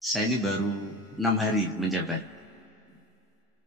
Saya ini baru 6 hari menjabat.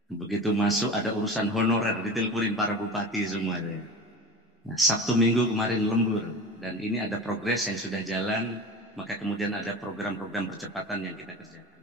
Begitu masuk ada urusan honorer, diteleponin para bupati semua. Nah, Sabtu Minggu kemarin lembur, dan ini ada progres yang sudah jalan, maka kemudian ada program-program percepatan yang kita kerjakan.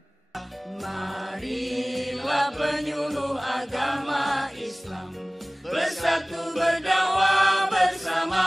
Marilah penyuluh agama Islam bersatu berdakwah bersama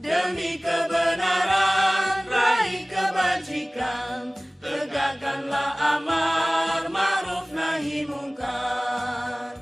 demi kebenaran, raih kebajikan, tegakkanlah amar ma'ruf nahi mungkar.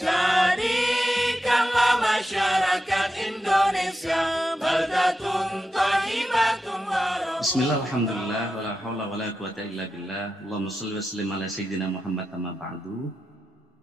Jadikanlah masyarakat Indonesia baldatun thayyibatun warahmah. Bismillah, alhamdulillah, wala hawla wala quwata illa billah. Allahumma sholli wa sallim ala sayyidina Muhammad amma ba'du.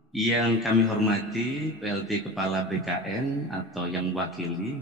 Yang kami hormati PLT Kepala BKN atau yang wakili,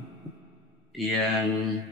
yang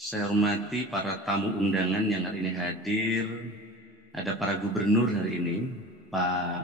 saya hormati para tamu undangan yang hari ini hadir, ada para gubernur hari ini, Pak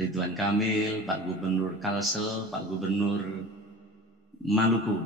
Ridwan Kamil, Pak Gubernur Kalsel, Pak Gubernur Maluku,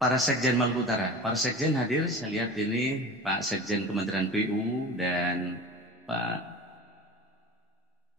para Sekjen Maluku Utara. Para Sekjen hadir, saya lihat ini Pak Sekjen Kementerian PU dan Pak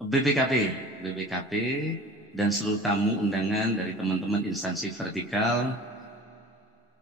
BPKP dan seluruh tamu undangan dari teman-teman instansi vertikal,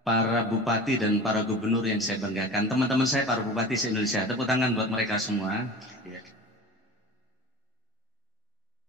para bupati dan para gubernur yang saya banggakan, teman-teman saya para bupati se-Indonesia, tepuk tangan buat mereka semua.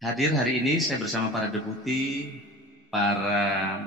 Hadir hari ini saya bersama para deputi, para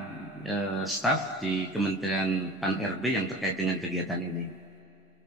staf di Kementerian Pan-RB yang terkait dengan kegiatan ini.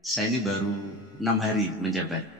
Saya ini baru 6 hari menjabat.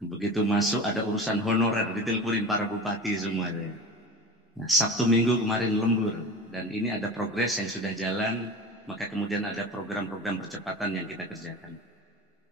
Begitu masuk ada urusan honorer, diteleponin para bupati semua. Nah, Sabtu Minggu kemarin lembur, dan ini ada progres yang sudah jalan, maka kemudian ada program-program percepatan yang kita kerjakan.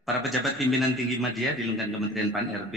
Para pejabat pimpinan tinggi media di lingkungan Kementerian Pan-RB,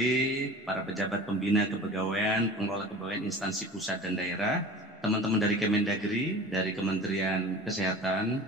para pejabat pembina kepegawaian, pengelola kepegawaian instansi pusat dan daerah, teman-teman dari Kemendagri, dari Kementerian Kesehatan,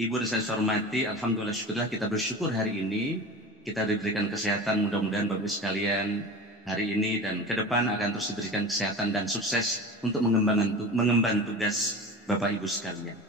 Ibu dan saya hormati, alhamdulillah syukurlah kita bersyukur hari ini kita diberikan kesehatan, mudah-mudahan Bapak sekalian hari ini dan ke depan akan terus diberikan kesehatan dan sukses untuk mengemban tugas Bapak Ibu sekalian.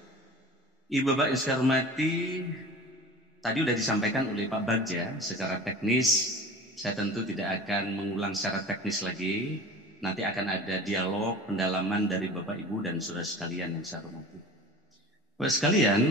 Ibu Bapak yang saya hormati, tadi sudah disampaikan oleh Pak Bagja secara teknis, saya tentu tidak akan mengulang secara teknis lagi, nanti akan ada dialog pendalaman dari Bapak Ibu dan saudara sekalian yang saya hormati. Bapak sekalian,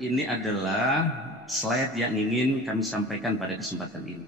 ini adalah slide yang ingin kami sampaikan pada kesempatan ini.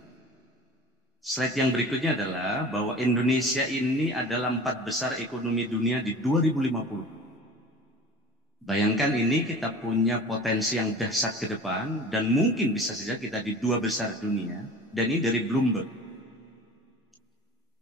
Slide yang berikutnya adalah bahwa Indonesia ini adalah 4 besar ekonomi dunia di 2050. Bayangkan ini kita punya potensi yang dahsyat ke depan, dan mungkin bisa saja kita di 2 besar dunia, dan ini dari Bloomberg.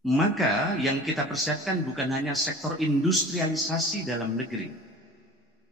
Maka yang kita persiapkan bukan hanya sektor industrialisasi dalam negeri,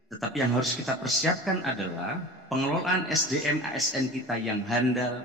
tetapi yang harus kita persiapkan adalah pengelolaan SDM ASN kita yang handal,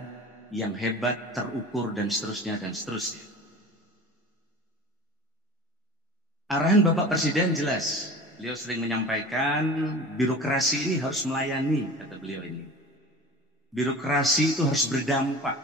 yang hebat, terukur, dan seterusnya, dan seterusnya. Arahan Bapak Presiden jelas. Beliau sering menyampaikan, birokrasi ini harus melayani, kata beliau ini. Birokrasi itu harus berdampak.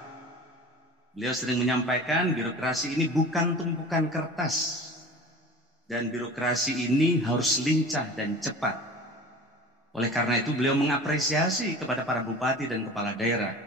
Beliau sering menyampaikan, birokrasi ini bukan tumpukan kertas. Dan birokrasi ini harus lincah dan cepat. Oleh karena itu beliau mengapresiasi kepada para bupati dan kepala daerah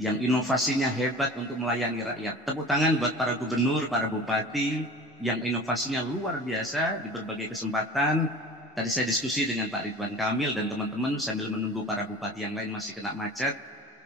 yang inovasinya hebat untuk melayani rakyat. Tepuk tangan buat para gubernur, para bupati yang inovasinya luar biasa di berbagai kesempatan. Tadi saya diskusi dengan Pak Ridwan Kamil dan teman-teman sambil menunggu para bupati yang lain masih kena macet.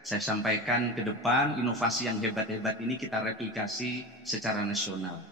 Saya sampaikan ke depan inovasi yang hebat-hebat ini kita replikasi secara nasional.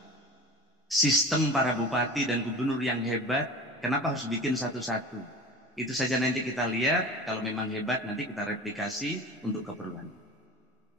Sistem para bupati dan gubernur yang hebat, kenapa harus bikin satu-satu? Itu saja nanti kita lihat, kalau memang hebat nanti kita replikasi untuk keperluan.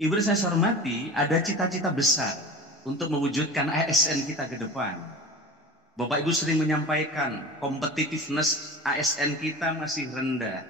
Ibu dan saya hormati, ada cita-cita besar untuk mewujudkan ASN kita ke depan. Bapak Ibu sering menyampaikan, competitiveness ASN kita masih rendah.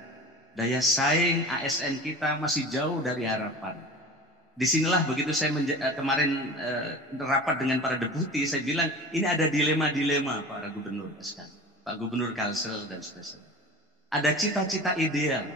Daya saing ASN kita masih jauh dari harapan. Disinilah begitu saya kemarin rapat dengan para deputi, saya bilang ini ada dilema-dilema para gubernur sekalian, Pak Gubernur Kalsel dan sebagainya. Ada cita-cita ideal,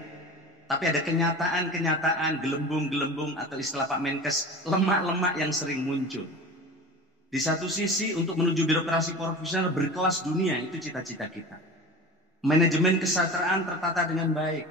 tapi ada kenyataan-kenyataan, gelembung-gelembung atau istilah Pak Menkes, lemak-lemak yang sering muncul. Di satu sisi untuk menuju birokrasi profesional berkelas dunia, itu cita-cita kita. Manajemen kesejahteraan tertata dengan baik.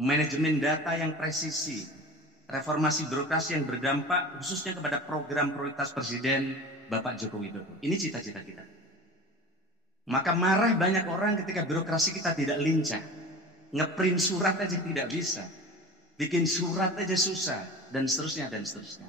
manajemen data yang presisi, reformasi birokrasi yang berdampak khususnya kepada program prioritas Presiden Bapak Joko Widodo. Ini cita-cita kita. Maka marah banyak orang ketika birokrasi kita tidak lincah. Ngeprint surat aja tidak bisa. Bikin surat aja susah. Dan seterusnya, dan seterusnya.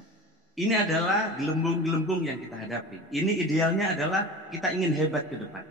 Ini adalah gelembung-gelembung yang kita hadapi. Ini idealnya adalah kita ingin hebat ke depan.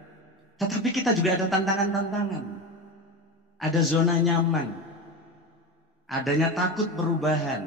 Tetapi kita juga ada tantangan-tantangan. Ada zona nyaman. Adanya takut perubahan.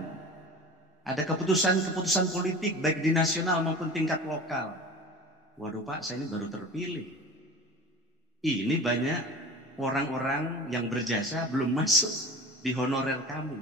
Ada keputusan-keputusan politik baik di nasional maupun tingkat lokal. Waduh Pak, saya ini baru terpilih. Ini banyak orang-orang yang berjasa belum masuk di honorer kami.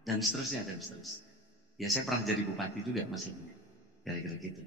Dan seterusnya, dan seterusnya. Ya saya pernah jadi bupati juga maksudnya. Kira-kira gitu.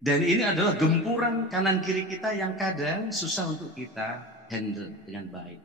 Dan ini adalah gempuran kanan kiri kita yang kadang susah untuk kita handle dengan baik.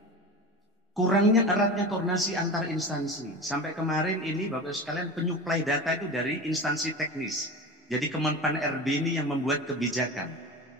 Kurangnya eratnya koordinasi antar instansi. Sampai kemarin ini Bapak sekalian penyuplai data itu dari instansi teknis. Jadi Kemenpan RB ini yang membuat kebijakan.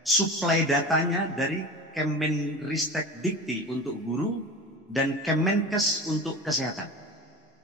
Suplai datanya dari Kemenristek Dikti untuk guru dan Kemenkes untuk kesehatan.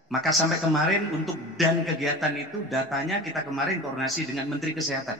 Maka sampai kemarin untuk dan kegiatan itu datanya kita kemarin koordinasi dengan Menteri Kesehatan.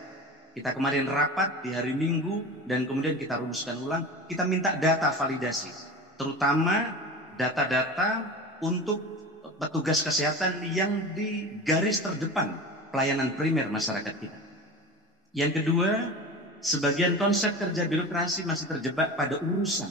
Kita kemarin rapat di hari Minggu dan kemudian kita rumuskan ulang. Kita minta data validasi, terutama data-data untuk petugas kesehatan yang di garis terdepan pelayanan primer masyarakat kita. Yang kedua, sebagian konsep kerja birokrasi masih terjebak pada urusan,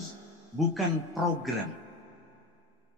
bukan program.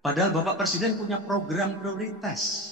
Padahal Bapak Presiden punya program prioritas,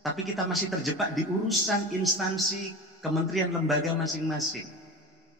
tapi kita masih terjebak di urusan instansi, kementerian, lembaga masing-masing.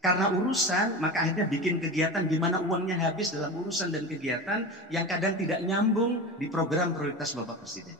Karena urusan, maka akhirnya bikin kegiatan di mana uangnya habis dalam urusan dan kegiatan yang kadang tidak nyambung di program prioritas Bapak Presiden.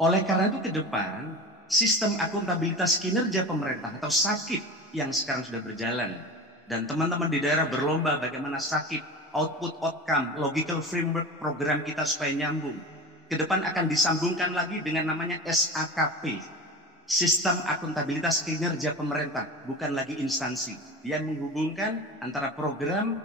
Oleh karena itu ke depan, sistem akuntabilitas kinerja pemerintah atau SAKIP yang sekarang sudah berjalan dan teman-teman di daerah berlomba bagaimana SAKIP, output outcome, logical framework program kita supaya nyambung. Ke depan akan disambungkan lagi dengan namanya SAKP, sistem akuntabilitas kinerja pemerintah, bukan lagi instansi. Dia menghubungkan antara program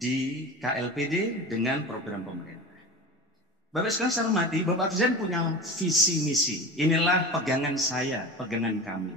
di KLPD dengan program pemerintah. Bapak sekalian saya hormati, Bapak Presiden punya visi misi. Inilah pegangan saya, pegangan kami.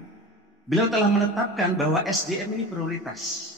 Beliau telah menetapkan bahwa SDM ini prioritas.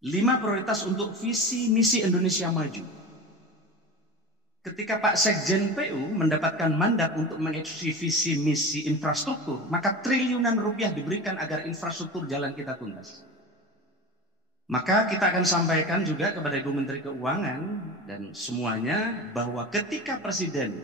5 prioritas untuk visi misi Indonesia Maju. Ketika Pak Sekjen PU mendapatkan mandat untuk mengeksekusi visi misi infrastruktur, maka triliunan rupiah diberikan agar infrastruktur jalan kita tuntas. Maka kita akan sampaikan juga kepada Ibu Menteri Keuangan dan semuanya bahwa ketika Presiden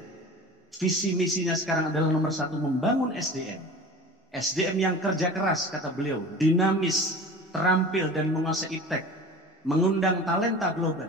visi misinya sekarang adalah nomor 1 membangun SDM. SDM yang kerja keras, kata beliau, dinamis, terampil dan menguasai tech, mengundang talenta global.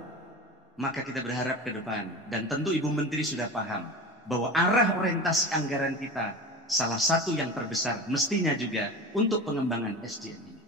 Maka kita berharap ke depan, dan tentu Ibu Menteri sudah paham, bahwa arah orientasi anggaran kita salah satu yang terbesar mestinya juga untuk pengembangan SDM ini.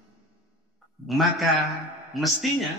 Maka mestinya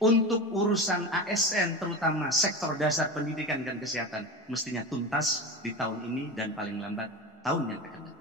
untuk urusan ASN terutama sektor dasar pendidikan dan kesehatan mestinya tuntas di tahun ini dan paling lambat tahun yang akan datang.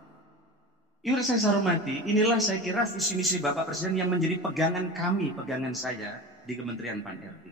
Ibu saya hormati, inilah saya kira visi misi Bapak Presiden yang menjadi pegangan kami, pegangan saya di Kementerian Pan-RB.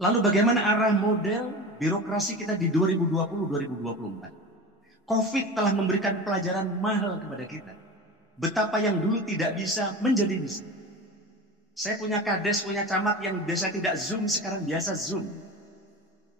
Lalu bagaimana arah model birokrasi kita di 2020-2024? Covid telah memberikan pelajaran mahal kepada kita. Betapa yang dulu tidak bisa menjadi bisa. Saya punya kades, punya camat yang biasa tidak Zoom, sekarang biasa Zoom.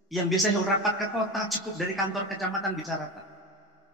Yang biasa rapat ke kota, cukup dari kantor kecamatan bisa rapat.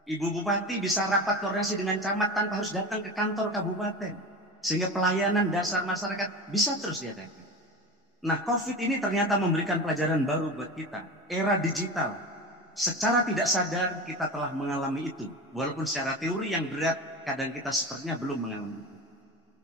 Ibu Bupati bisa rapat koordinasi dengan camat tanpa harus datang ke kantor kabupaten. Sehingga pelayanan dasar masyarakat bisa terus diadakan. Nah, Covid ini ternyata memberikan pelajaran baru buat kita. Era digital. Secara tidak sadar kita telah mengalami itu. Walaupun secara teori yang berat, kadang kita sepertinya belum mengalami itu.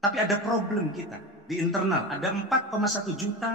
Tapi ada problem kita di internal. Ada 4,1 juta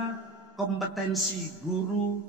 kompetensi guru,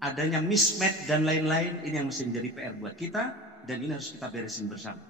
adanya mismatch dan lain-lain. Ini yang mesti menjadi PR buat kita. Dan ini harus kita beresin bersama.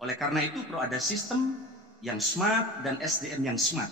Oleh karena itu perlu ada sistem yang smart dan SDM yang smart.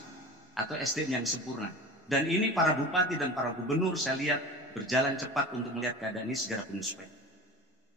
Atau SDM yang sempurna. Dan ini para bupati dan para gubernur saya lihat berjalan cepat untuk melihat keadaan ini segera penyesuaian.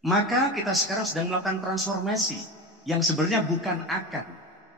Maka kita sekarang sedang melakukan transformasi yang sebenarnya bukan akan.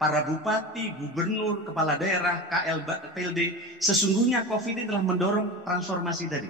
Para bupati, gubernur, kepala daerah, KLPD, sesungguhnya Covid ini telah mendorong transformasi tadi.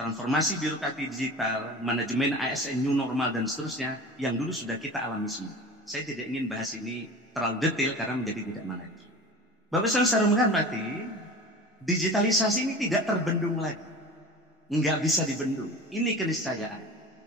transformasi birokrasi digital, manajemen ASN new normal dan seterusnya yang dulu sudah kita alami semua. Saya tidak ingin bahas ini terlalu detail karena menjadi tidak menarik. Bapak Ibu secara menghormati, digitalisasi ini tidak terbendung lagi, nggak bisa dibendung. Ini keniscayaan.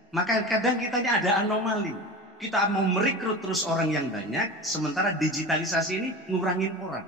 Maka kadang kitanya ada anomali. Kita mau merekrut terus orang yang banyak, sementara digitalisasi ini ngurangin orang.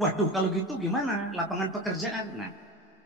Waduh, kalau gitu gimana lapangan pekerjaan? Nah,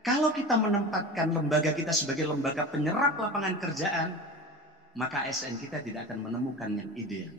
kalau kita menempatkan lembaga kita sebagai lembaga penyerap lapangan kerjaan, maka ASN kita tidak akan menemukan yang ideal.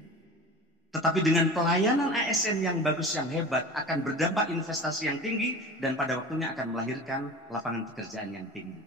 Tetapi dengan pelayanan ASN yang bagus, yang hebat, akan berdampak investasi yang tinggi dan pada waktunya akan melahirkan lapangan pekerjaan yang tinggi.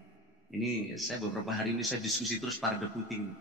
Ini saya beberapa hari ini saya diskusi terus para deputi ini.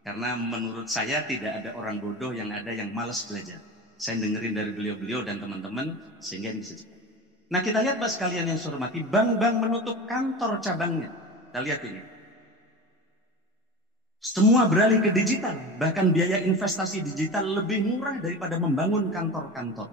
Karena menurut saya tidak ada orang bodoh, yang ada yang malas belajar. Saya dengerin dari beliau-beliau dan teman-teman sehingga ini bisa cepat. Nah, kita lihat Pak sekalian yang saya hormati, bank-bank menutup kantor cabangnya. Kita lihat ini. Semua beralih ke digital, bahkan biaya investasi digital lebih murah daripada membangun kantor-kantor.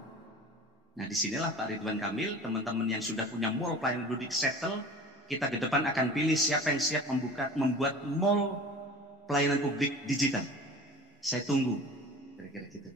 Nah, disinilah Pak Ridwan Kamil, teman-teman yang sudah punya mall pelayanan publik settle, kita ke depan akan pilih siapa yang siap membuat mall pelayanan publik digital. Saya tunggu, kira-kira gitu.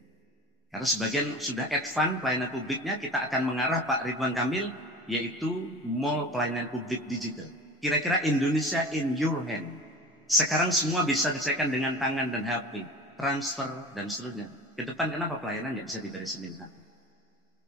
Karena sebagian sudah advance pelayanan publiknya, kita akan mengarah Pak Ridwan Kamil, yaitu mall pelayanan publik digital. Kira-kira Indonesia in your hand. Sekarang semua bisa diselesaikan dengan tangan dan HP, transfer dan seterusnya. Ke depan kenapa pelayanan nggak bisa diberesin dengan HP?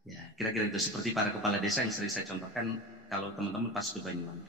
Ya, kira-kira itu seperti para kepala desa yang sering saya contohkan kalau teman-teman pas ke Banyuwangi.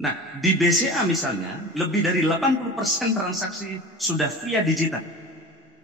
Nah, di BCA misalnya, lebih dari 80% transaksi sudah via digital.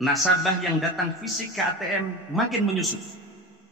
Nasabah yang datang fisik ke ATM makin menyusut.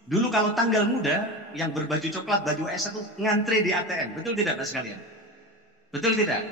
Dulu kalau tanggal muda, yang berbaju coklat, baju S itu ngantri di ATM. Betul tidak Pak sekalian? Betul tidak?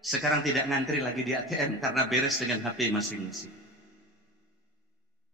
Sekarang tidak ngantri lagi di ATM karena beres dengan HP masing-masing.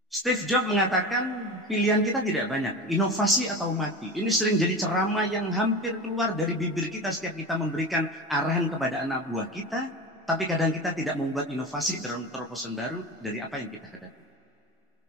Steve Jobs mengatakan pilihan kita tidak banyak, inovasi atau mati. Ini sering jadi ceramah yang hampir keluar dari bibir kita setiap kita memberikan arahan kepada anak buah kita, tapi kadang kita tidak membuat inovasi terobosan baru dari apa yang kita hadapi.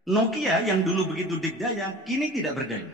Nokia yang dulu begitu dikdaya, kini tidak berdaya.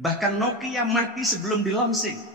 Bahkan Nokia mati sebelum di launching.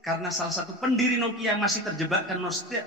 Karena salah satu pendiri Nokia masih terjebak ke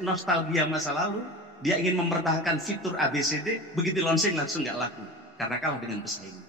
nostalgia masa lalu, dia ingin mempertahankan fitur ABCD, begitu launching langsung nggak laku. Karena kalah dengan pesaing.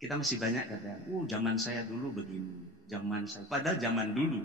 Kita masih banyak kata, zaman saya dulu begini, zaman saya. Padahal zaman dulu,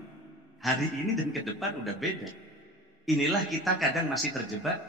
hari ini dan ke depan udah beda. Inilah kita kadang masih terjebak.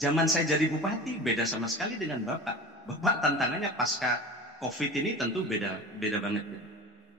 Zaman saya jadi bupati, beda sama sekali dengan Bapak. Bapak tantangannya pasca COVID ini tentu beda banget.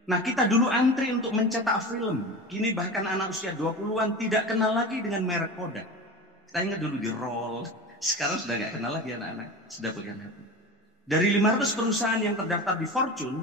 Nah, kita dulu antri untuk mencetak film. Kini bahkan anak usia 20-an tidak kenal lagi dengan merek Kodak. Kita ingat dulu di roll. Sekarang sudah nggak kenal lagi anak-anak. Sudah pegang HP. Dari 500 perusahaan yang terdaftar di Fortune,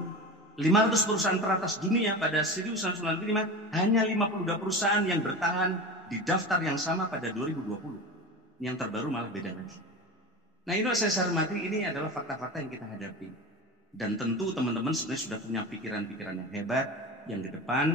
500 perusahaan teratas dunia pada 1995, hanya 52 perusahaan yang bertahan di daftar yang sama pada 2020. Yang terbaru malah beda lagi. Nah, ini saya hormati, ini adalah fakta-fakta yang kita hadapi. Dan tentu teman-teman sebenarnya sudah punya pikiran-pikiran yang hebat, yang ke depan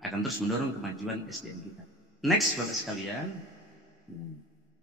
akan terus mendorong kemajuan SDM kita. Next, Bapak sekalian.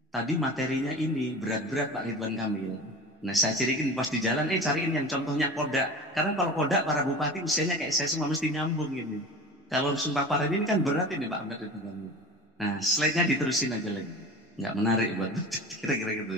Tadi materinya ini berat-berat Pak Ridwan Kamil. Nah, saya ciriin pas di jalan, cariin yang contohnya Kodak. Karena kalau Kodak para bupati usianya kayak saya semua mesti nyambung ini. Kalau Sumpah Para ini kan berat ini Pak Ahmad Ridwan Kamil. Nah, slide-nya diterusin aja lagi. Nggak menarik buat kira-kira gitu.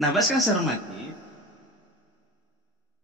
Nah, Bapak sekalian saya hormati,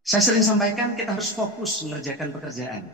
saya sering sampaikan kita harus fokus mengerjakan pekerjaan.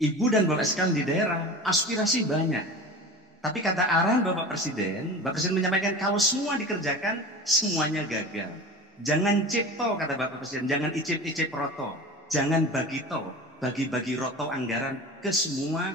Ibu dan Bapak sekalian di daerah, aspirasi banyak. Tapi kata arahan Bapak Presiden menyampaikan kalau semua dikerjakan, semuanya gagal. Jangan cipto, kata Bapak Presiden, jangan icip-icip roto. Jangan bagi-bagi roto anggaran ke semua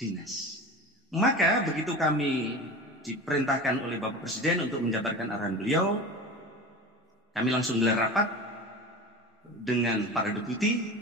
dinas. Maka begitu kami diperintahkan oleh Bapak Presiden untuk menjabarkan arahan beliau, kami langsung gelar rapat dengan para deputi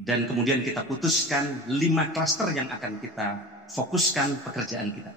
dan kemudian kita putuskan 5 klaster yang akan kita fokuskan pekerjaan kita.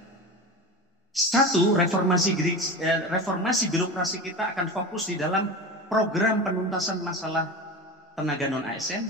1, reformasi birokrasi kita akan fokus di dalam program penuntasan masalah tenaga non ASN.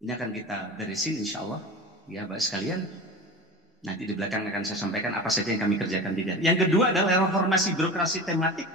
Ini akan kita beresin insya Allah, ya Bapak sekalian. Nanti di belakang akan saya sampaikan apa saja yang kami kerjakan di dalam. Yang kedua adalah reformasi birokrasi tematik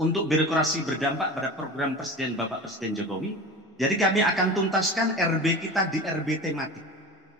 untuk birokrasi berdampak pada program Presiden Bapak Presiden Jokowi. Jadi kami akan tuntaskan RB kita di RB tematik.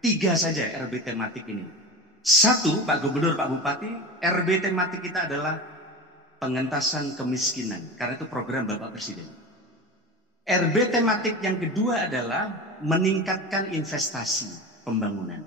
3 saja RB tematik ini. 1, Pak Gubernur, Pak Bupati, RB tematik kita adalah pengentasan kemiskinan, karena itu program Bapak Presiden. RB tematik yang kedua adalah meningkatkan investasi pembangunan.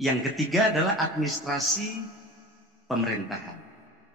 Yang ketiga adalah administrasi pemerintahan.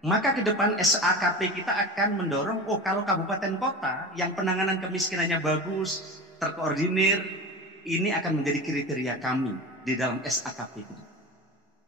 Maka ke depan SAKP kita akan mendorong, kalau kabupaten kota yang penanganan kemiskinannya bagus, terkoordinir, ini akan menjadi kriteria kami di dalam SAKP itu.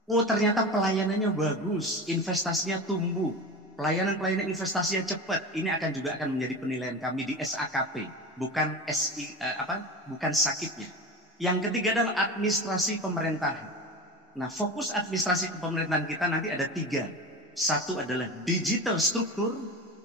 Ternyata pelayanannya bagus, investasinya tumbuh, pelayanan investasinya cepat. Ini juga akan menjadi penilaian kami di SAKP, bukan bukan sakitnya. Yang ketiga adalah administrasi pemerintahan. Nah, fokus administrasi pemerintahan kita nanti ada 3. 1 adalah digital struktur,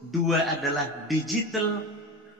2 adalah digital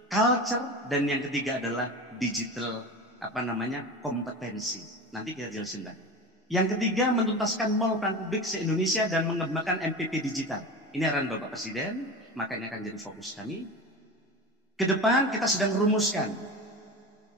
culture, dan yang ketiga adalah digital kompetensi. Nanti kita jelasin lagi. Yang ketiga, menuntaskan mall pelayanan publik se-Indonesia dan mengembangkan MPP digital. Ini arahan Bapak Presiden, makanya akan jadi fokus kami. Ke depan kita sedang rumuskan.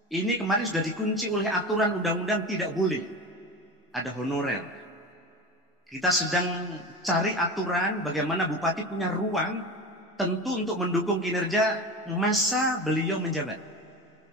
Ini kemarin sudah dikunci oleh aturan undang-undang, tidak boleh ada honorer. Kita sedang cari aturan bagaimana bupati punya ruang tentu untuk mendukung kinerja masa beliau menjabat.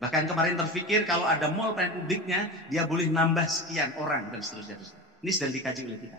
Bahkan kemarin terpikir kalau ada mall pelayanan publiknya, dia boleh nambah sekian orang dan seterusnya. Ini sedang dikaji oleh kita.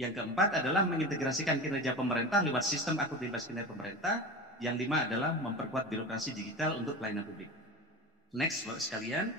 Yang keempat adalah mengintegrasikan kinerja pemerintah lewat sistem akuntabilitas kinerja pemerintah. Yang 5 adalah memperkuat birokrasi digital untuk pelayanan publik. Next, Bapak sekalian.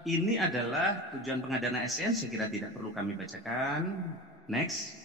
Ini adalah tujuan pengadaan ASN, saya kira tidak perlu kami bacakan. Next.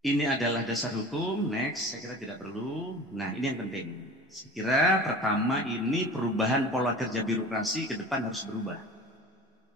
Ini adalah dasar hukum, next, saya kira tidak perlu. Nah, ini yang penting. Saya kira pertama ini perubahan pola kerja birokrasi ke depan harus berubah.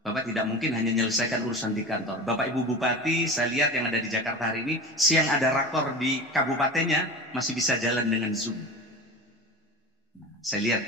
Bapak tidak mungkin hanya menyelesaikan urusan di kantor. Bapak Ibu Bupati, saya lihat yang ada di Jakarta hari ini, siang ada rakor di kabupatennya, masih bisa jalan dengan Zoom. Saya lihat,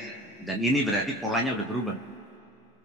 dan ini berarti polanya udah berubah.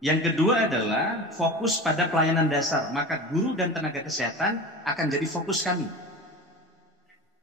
Yang kedua adalah fokus pada pelayanan dasar, maka guru dan tenaga kesehatan akan jadi fokus kami.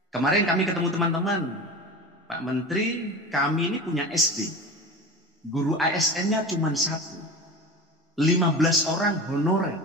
Kemarin kami ketemu teman-teman, Pak Menteri, kami ini punya SD, guru ASN-nya cuma 1, 15 orang honorer.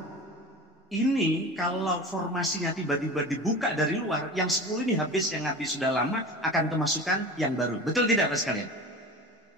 Ini kalau formasinya tiba-tiba dibuka dari luar, yang 10 ini yang habis sudah lama akan kemasukan yang baru. Betul tidak Pak sekalian?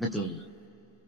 Betul.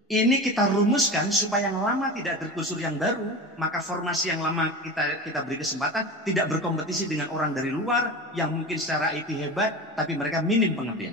Ini kita rumuskan supaya yang lama tidak tergusur yang baru, maka formasi yang lama kita beri kesempatan tidak berkompetisi dengan orang dari luar yang mungkin secara IT hebat tapi mereka minim pengabdian.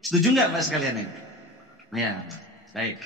Setuju nggak Pak sekalian ini? Ya, baik.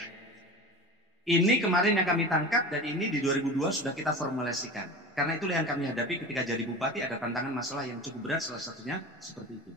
Ini kemarin yang kami tangkap dan ini di 2002 sudah kita formulasikan. Karena itulah yang kami hadapi ketika jadi bupati, ada tantangan masalah yang cukup berat, salah satunya seperti itu.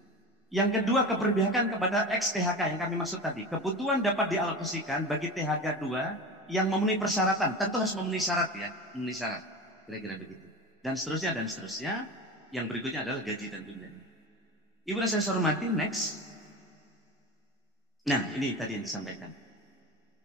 Yang kedua, keberpihakan kepada ex-THK yang kami maksud tadi. Kebutuhan dapat dialokasikan bagi THK 2 yang memenuhi persyaratan. Tentu harus memenuhi syarat ya, memenuhi syarat. Kira-kira begitu. Dan seterusnya, dan seterusnya. Yang berikutnya adalah gaji dan tunjangan. Ibu dan saya hormati, next. Nah, ini tadi yang disampaikan.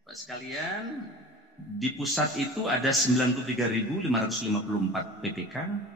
Pak sekalian, di pusat itu ada 93.554 PPK.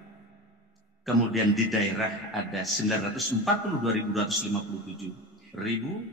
Kemudian di daerah ada 942.257 ribu.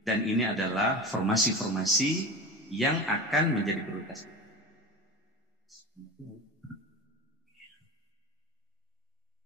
Dan ini adalah formasi-formasi yang akan menjadi prioritas.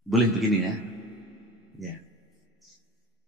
Boleh begini ya? Ya.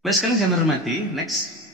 Baik sekali saya hormati, next.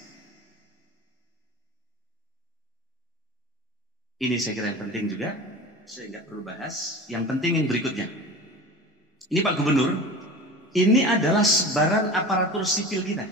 Ini saya kira yang penting juga. Saya nggak perlu bahas. Yang penting yang berikutnya. Ini Pak Gubernur, ini adalah sebaran aparatur sipil kita.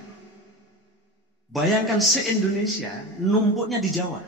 Bayangkan se-Indonesia numpuknya di Jawa.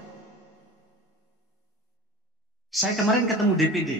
Saya kemarin ketemu DPD,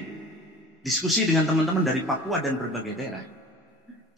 diskusi dengan teman-teman dari Papua dan berbagai daerah.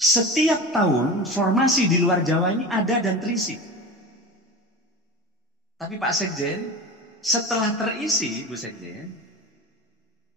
Setiap tahun formasi di luar Jawa ini ada dan terisi. Tapi Pak Sekjen, setelah terisi, Bu Sekjen,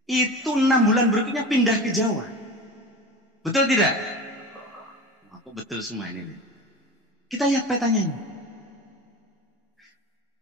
itu 6 bulan berikutnya pindah ke Jawa. Betul tidak? Aku betul semua ini. Kita lihat petanya ini.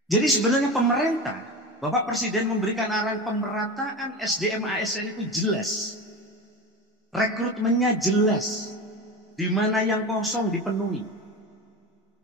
Jadi sebenarnya pemerintah, Bapak Presiden memberikan arahan pemerataan SDM ASN itu jelas. Rekrutmennya jelas. Di mana yang kosong dipenuhi.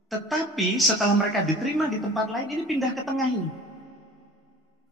Tetapi setelah mereka diterima di tempat lain, ini pindah ke tengah ini.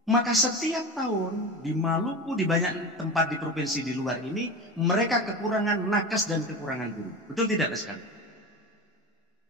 Maka setiap tahun di Maluku, di banyak tempat di provinsi di luar ini, mereka kekurangan nakes dan kekurangan guru. Betul tidak, Pak sekali?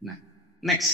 Nah, next,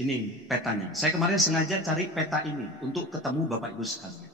ini petanya. Saya kemarin sengaja cari peta ini untuk ketemu Bapak Ibu sekalian.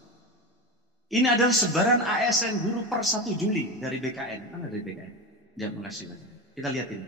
Ini adalah sebaran ASN guru per 1 Juli dari BKN. Mana dari BKN? Ya, makasih. Kita lihat ini.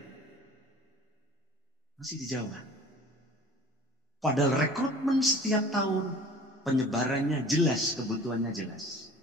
Masih di Jawa. Padahal rekrutmen setiap tahun, penyebarannya jelas, kebutuhannya jelas.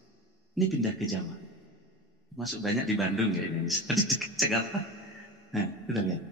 Ini pindah ke Jawa. Masuk banyak di Bandung ya ini, di dekat Jakarta. Nah, kita lihat.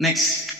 Next,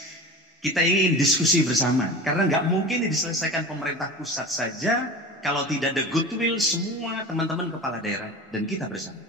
kita ingin diskusi bersama. Karena nggak mungkin diselesaikan pemerintah pusat saja kalau tidak ada goodwill semua teman-teman kepala daerah dan kita bersama.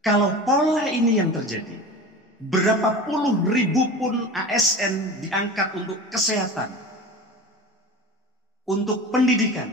Kalau pola ini yang terjadi, berapa puluh ribu pun ASN diangkat untuk kesehatan, untuk pendidikan,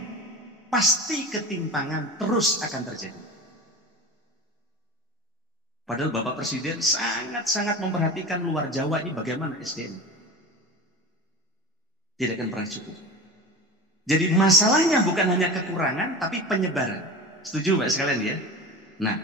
pasti ketimpangan terus akan terjadi. Padahal Bapak Presiden sangat-sangat memperhatikan luar Jawa ini bagaimana SDM. Tidak akan pernah cukup. Jadi masalahnya bukan hanya kekurangan, tapi penyebaran. Setuju Pak sekalian ya? Nah,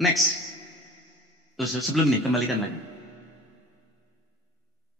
next. Terus sebelum ini kembalikan lagi.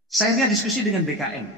Saya diskusi dengan BKN.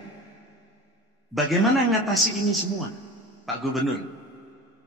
Bagaimana mengatasi ini semua, Pak Gubernur?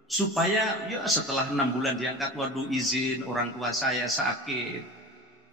Supaya ya setelah 6 bulan diangkat, waduh izin orang tua saya sakit,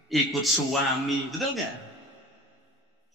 ikut suami, betul nggak?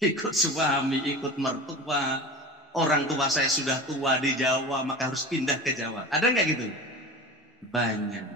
Ikut suami, ikut mertua, orang tua saya sudah tua di Jawa, maka harus pindah ke Jawa. Ada nggak gitu? Banyak.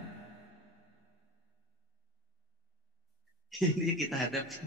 Ini kita hadapi.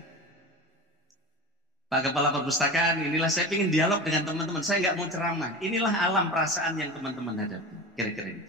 Pak Kepala Perpustakaan, inilah saya ingin dialog dengan teman-teman. Saya nggak mau ceramah. Inilah alam perasaan yang teman-teman hadapi. Kira-kira itu.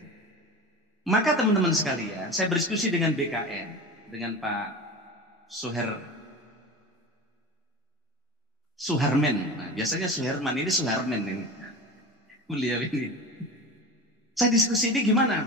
Maka teman-teman sekalian, saya berdiskusi dengan BKN, dengan Pak Suharmen. Nah, biasanya Suherman, ini Suharmen ini. Beliau ini. Saya diskusi ini gimana?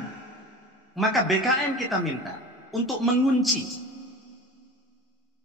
Maka BKN kita minta untuk mengunci.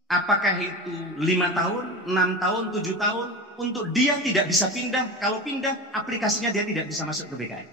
Apakah itu 5 tahun, 6 tahun, 7 tahun, untuk dia tidak bisa pindah. Kalau pindah, aplikasinya dia tidak bisa masuk ke BKN.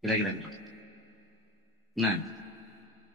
Kira-kira. Nah,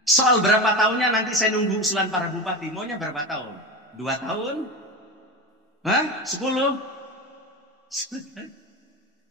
soal berapa tahunnya nanti saya nunggu usulan para bupati. Maunya berapa tahun? 2 tahun? Hah? 10?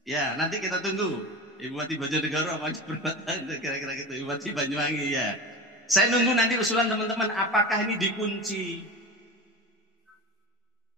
Ya, nanti kita tunggu. Ibu Bupati Bojonegoro apa berapa tahun? Kira-kira gitu. Ibu Bupati Banyuwangi ya. Saya nunggu nanti usulan teman-teman, apakah ini dikunci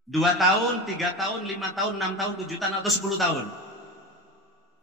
2 tahun, 3 tahun, 5 tahun, 6 tahun, 7 tahun, atau 10 tahun.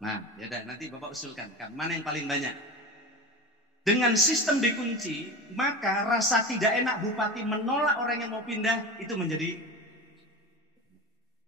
Nah, ya udah, nanti Bapak usulkan, mana yang paling banyak. Dengan sistem dikunci, maka rasa tidak enak bupati menolak orang yang mau pindah, itu menjadi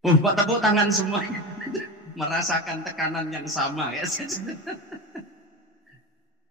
Pak tepuk tangan semua. Merasakan tekanan yang sama ya.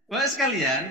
Bapak sekalian,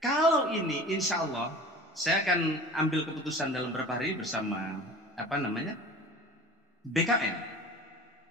kalau ini insya Allah saya akan ambil keputusan dalam beberapa hari bersama BKN.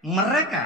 Mereka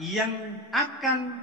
yang akan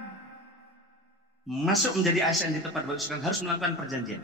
masuk menjadi ASN di tempat bagus harus melakukan perjanjian.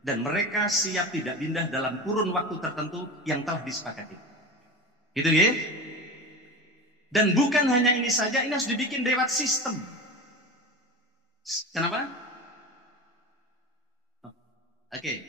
Dan mereka siap tidak pindah dalam kurun waktu tertentu yang telah disepakati. Gitu ya. Dan bukan hanya ini saja, ini harus dibikin lewat sistem. Kenapa? Oke.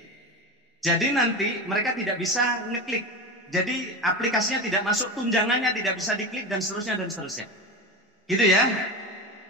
Jadi nanti mereka tidak bisa ngeklik. Jadi aplikasinya tidak masuk, tunjangannya tidak bisa diklik dan seterusnya dan seterusnya. Gitu ya?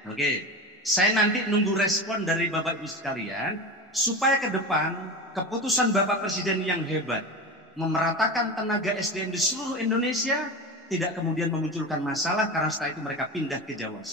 Oke. Saya nanti nunggu respon dari Bapak Ibu sekalian supaya ke depan keputusan Bapak Presiden yang hebat memeratakan tenaga SDM di seluruh Indonesia tidak kemudian memunculkan masalah karena setelah itu mereka pindah ke Jawa.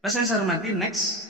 Pas saya hormati, next.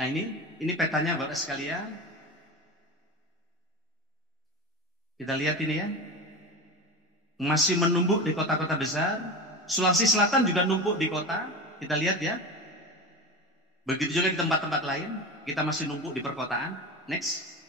Nah ini petanya Bapak sekalian. Kita lihat ini ya. Masih menumpuk di kota-kota besar. Sulawesi Selatan juga numpuk di kota. Kita lihat ya. Begitu juga di tempat-tempat lain. Kita masih numpuk di perkotaan. Next.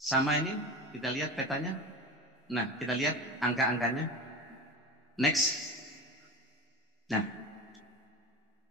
Sama ini. Kita lihat petanya. Nah, kita lihat angka-angkanya. Next. Nah,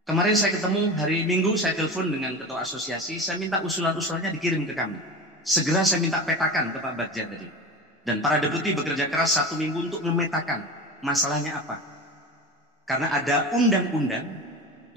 kemarin saya ketemu hari Minggu, saya telepon dengan ketua asosiasi, saya minta usulan-usulannya dikirim ke kami. Segera saya minta petakan ke Pak Bagja tadi. Dan para deputi bekerja keras 1 minggu untuk memetakan masalahnya apa. Karena ada undang-undang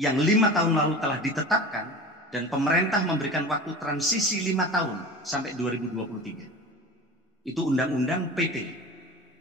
yang 5 tahun lalu telah ditetapkan dan pemerintah memberikan waktu transisi 5 tahun sampai 2023. Itu undang-undang PT.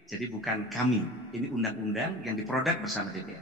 Jadi bukan kami, ini undang-undang yang diproduk bersama DPR.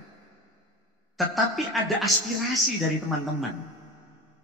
Tetapi ada aspirasi dari teman-teman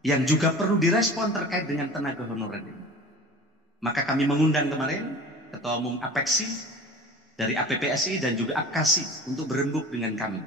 yang juga perlu direspon terkait dengan tenaga honorer ini. Maka kami mengundang kemarin Ketua Umum APEKSI dari APPSI dan juga APKASI untuk berembuk dengan kami.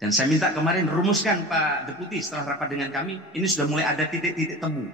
Dan saya minta kemarin rumuskan Pak Deputi setelah rapat dengan kami, ini sudah mulai ada titik-titik temu.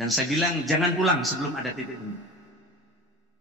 Dan saya bilang jangan pulang sebelum ada titik temu.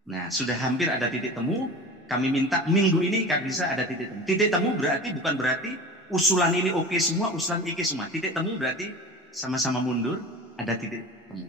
Nah, sudah hampir ada titik temu, kami minta minggu ini bisa ada titik temu. Titik temu bukan berarti usulan ini oke semua, usulan oke semua. Titik temu berarti sama-sama mundur, ada titik temu.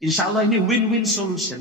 Insya Allah ini win-win solution.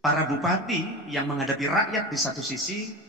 Para bupati yang menghadapi rakyat di satu sisi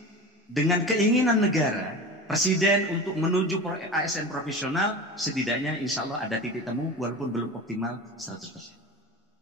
dengan keinginan negara, presiden untuk menuju ASN profesional, setidaknya insya Allah ada titik temu walaupun belum optimal 100%.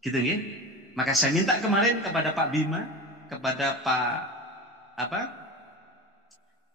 Gitu ya? Maka saya minta kemarin kepada Pak Bima, kepada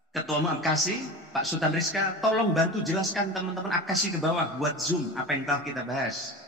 Ketua Umum APKASI, Pak Sultan Rizka, tolong bantu jelaskan teman-teman APKASI ke bawah buat Zoom apa yang telah kita bahas.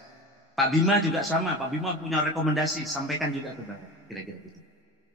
Pak Bima juga sama, Pak Bima punya rekomendasi, sampaikan juga ke bawah. Kira-kira gitu.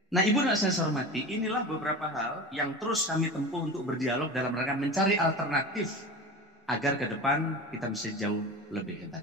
Nah, Ibu dan saya hormati, inilah beberapa hal yang terus kami tempuh untuk berdialog dalam rangka mencari alternatif agar ke depan kita bisa jauh lebih hebat.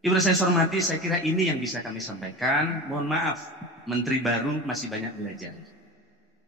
Ibu dan saya hormati, saya kira ini yang bisa kami sampaikan. Mohon maaf, Menteri baru masih banyak belajar.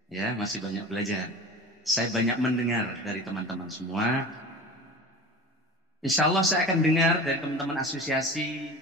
Ya, masih banyak belajar. Saya banyak mendengar dari teman-teman semua. Insya Allah saya akan dengar dari teman-teman asosiasi.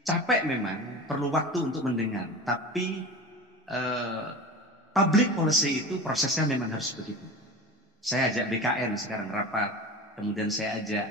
Capek memang, perlu waktu untuk mendengar. Tapi public policy itu prosesnya memang harus begitu. Saya ajak BKN sekarang rapat. Kemudian saya ajak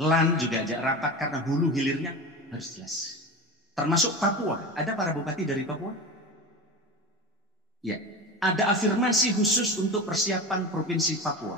LAN juga ajak rapat karena hulu hilirnya harus jelas. Termasuk Papua. Ada para bupati dari Papua? Ya. Ada afirmasi khusus untuk persiapan Provinsi Papua.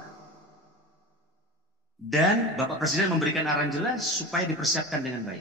Dan Bapak Presiden memberikan arahan jelas supaya dipersiapkan dengan baik.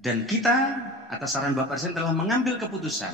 Dan kita atas saran Bapak Presiden telah mengambil keputusan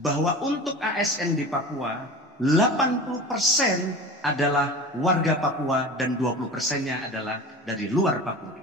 bahwa untuk ASN di Papua 80% adalah warga Papua dan 20%-nya adalah dari luar Papua.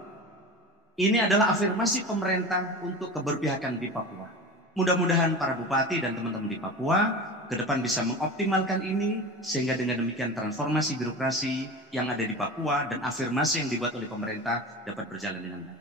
Ini adalah afirmasi pemerintah untuk keberpihakan di Papua. Mudah-mudahan para bupati dan teman-teman di Papua ke depan bisa mengoptimalkan ini sehingga dengan demikian transformasi birokrasi yang ada di Papua dan afirmasi yang dibuat oleh pemerintah dapat berjalan dengan baik.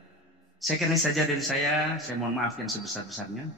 Saya kira ini saja dari saya mohon maaf yang sebesar-besarnya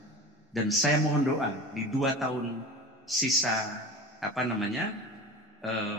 dan saya mohon doa di 2 tahun sisa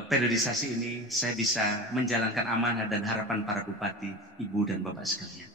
periodisasi ini saya bisa menjalankan amanah dan harapan para bupati, ibu dan bapak sekalian.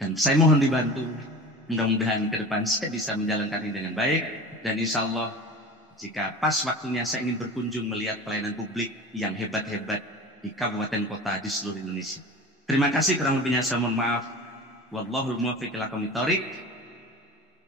Dan saya mohon dibantu, mudah-mudahan ke depan saya bisa menjalankan ini dengan baik dan insya Allah jika pas waktunya saya ingin berkunjung melihat pelayanan publik yang hebat-hebat di kabupaten kota di seluruh Indonesia. Terima kasih, kurang lebihnya saya mohon maaf. Wallahul muwaffiq ila aqwamit thoriq.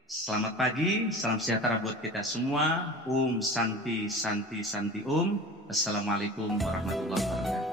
Selamat pagi, salam sejahtera buat kita semua. Santi Santi Santi Assalamualaikum warahmatullahi wabarakatuh.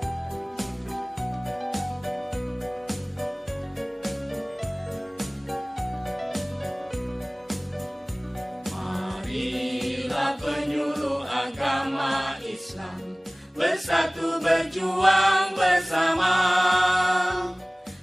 Penyuluh agama Islam bersatu berjuang bersama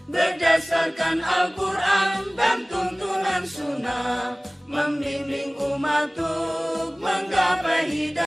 berdasarkan Al-Quran dan tuntunan sunnah membimbing umat untuk